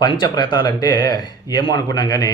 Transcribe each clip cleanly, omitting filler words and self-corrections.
పంచప్రేతాలంటే ఏమో అనుకున్నాం కానీ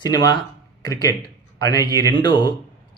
సినిమా, క్రికెట్ అనే ఈ రెండు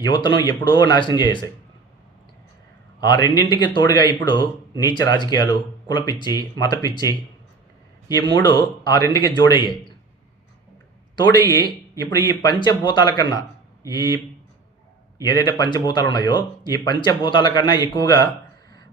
యువతను ఎప్పుడో నాశనం చేసేసాయి. ఆ రెండింటికి తోడుగా ఇప్పుడు నీచ రాజకీయాలు, కులపిచ్చి, మతపిచ్చి ఈ మూడు ఆ రెండుకి జోడయ్యాయి. తోడయ్యి ఇప్పుడు ఈ పంచభూతాల కన్నా ఈ ఏదైతే పంచభూతాలు ఉన్నాయో ఈ పంచభూతాల కన్నా ఎక్కువగా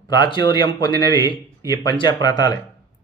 ప్రాచుర్యం పొందినవి ఈ పంచప్రేతాలే.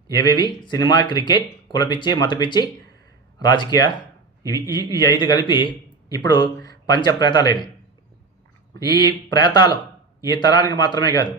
ఏవేవి? సినిమా, క్రికెట్, కులపిచ్చి, మతపిచ్చి, రాజకీయ, ఇవి ఈ ఐదు కలిపి ఇప్పుడు పంచప్రేతాలేని. ఈ ప్రేతాలు ఈ తరానికి మాత్రమే కాదు,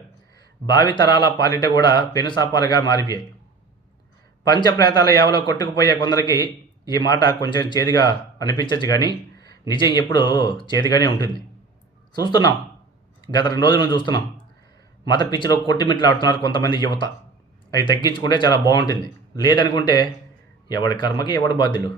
భావి తరాల పాలిట కూడా పెనుసాపాలుగా మారిపోయాయి. పంచప్రేతాల యావలో కొట్టుకుపోయే కొందరికి ఈ మాట కొంచెం చేదుగా అనిపించవచ్చు, కానీ నిజం ఎప్పుడు చేదుగానే ఉంటుంది. చూస్తున్నాం, గత 2 రోజుల నుంచి చూస్తున్నాం. మత పిచ్చిలో కొట్టిమిట్లాడుతున్నారు కొంతమంది యువత. అవి తగ్గించుకుంటే చాలా బాగుంటుంది. లేదనుకుంటే ఎవడి కర్మకి ఎవడు బాధ్యులు.